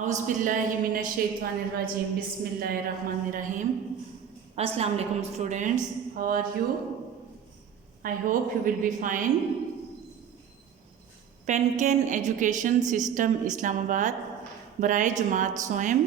आउज़ बिल्लाहि मिनश शैतानिर रजीम बिस्मिल्लाहिर रहमानिर रहीम। अस्सलाम वालेकुम students, how are you? I hope you will be fine. पेनकेन एजुकेशन सिस्टम इस्लामाबाद बराए जमात स्वयं।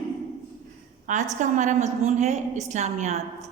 आज का हमारा मज़मून है इस्लामियात।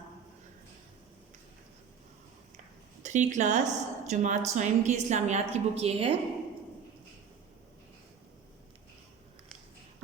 3 क्लास जमात स्वयं की इस्लामियात की बुक ये है।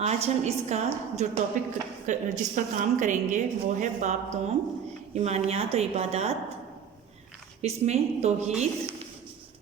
आज हम इसका जो टॉपिक जिस पर काम करेंगे वो है बाब दोम, ईमानियात और इबादात। इसमें तौहीद,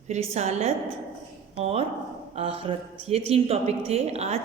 रिसालत और आखरत, ये 3 टॉपिक थे। आज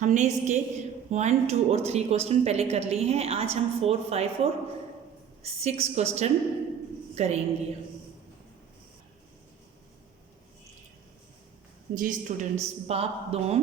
हमने इसके 1, 2 और 3 क्वेश्चन पहले कर लिए हैं। आज हम 4, 5 और 6 क्वेश्चन करेंगे। जी स्टूडेंट्स, बाब दोम,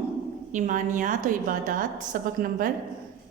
ईमानियात और इबादात, सबक नंबर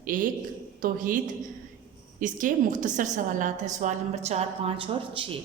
1 तौहीद। इसके मुख्तसर सवालात हैं, सवाल नंबर 4, 5 और 6।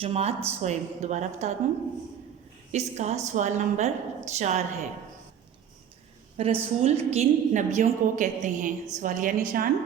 जमात स्वयं, दोबारा बता दूँ, इसका सवाल नंबर 4 है, रसूल किन नबियों को कहते हैं? सवालिया निशान।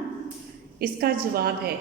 इसका जवाब है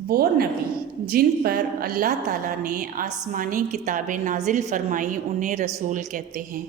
वो नबी जिन पर अल्लाह ताला ने आसमानी किताबें नाजिल फरमाई उन्हें रसूल कहते हैं।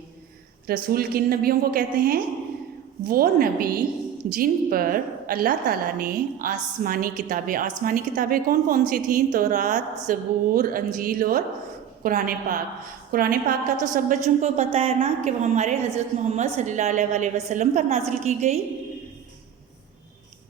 रसूल किन नबियों को कहते हैं? वो नबी जिन पर अल्लाह ताला ने आसमानी किताबें कौन कौन सी थीं? तौरात, ज़बूर, अंजील और कुरान पाक। कुरान पाक का तो सब बच्चों को पता है ना कि वो हमारे हज़रत मोहम्मद सल्लल्लाहु अलैहि वसल्लम पर नाजिल की गई।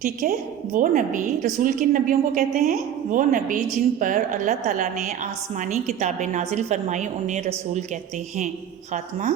ठीक है, वो नबी, रसूल किन नबियों को कहते हैं? वो नबी जिन पर अल्लाह ताला ने आसमानी किताबें नाजिल फरमाई उन्हें रसूल कहते हैं। खात्मा।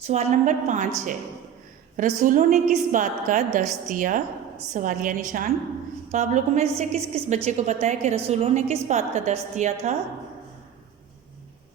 सवाल नंबर 5 है, रसूलों ने किस बात का दर्स दिया? सवालिया निशान। तो आप लोगों में से किस किस बच्चे को पता है कि रसूलों ने किस बात का दर्स दिया था?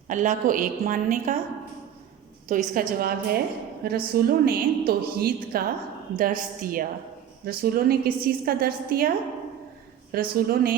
अल्लाह को एक मानने का। तो इसका जवाब है रसूलों ने तौहीद का दर्स दिया। रसूलों ने किस चीज़ का दर्स दिया? रसूलों ने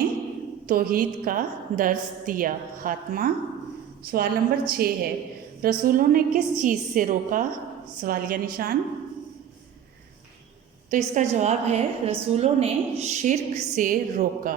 तौहीद का दर्स दिया। खात्मा। सवाल नंबर 6 है, रसूलों ने किस चीज़ से रोका? सवालिया निशान। तो इसका जवाब है रसूलों ने शिर्क से रोका।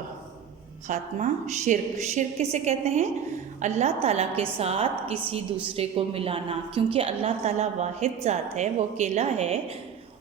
खात्मा। शिर्क किसे कहते हैं? अल्लाह ताला के साथ किसी दूसरे को मिलाना, क्योंकि अल्लाह ताला वाहिद ज़ात है, वो अकेला है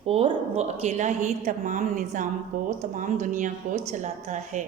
और वो अकेला ही तमाम निज़ाम को, तमाम दुनिया को चलाता है,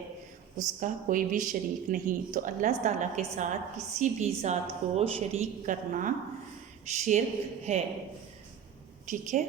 उसका कोई भी शरीक नहीं। तो अल्लाह ताला के साथ किसी भी ज़ात को शरीक करना शिर्क है। ठीक है,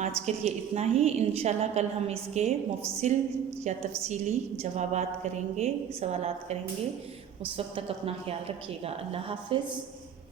आज के लिए इतना ही। इंशाल्लाह कल हम इसके मुफसिल या तफसीली जवाबात करेंगे, सवालात करेंगे। उस वक्त तक अपना ख्याल रखिएगा। अल्लाह हाफ़िज़।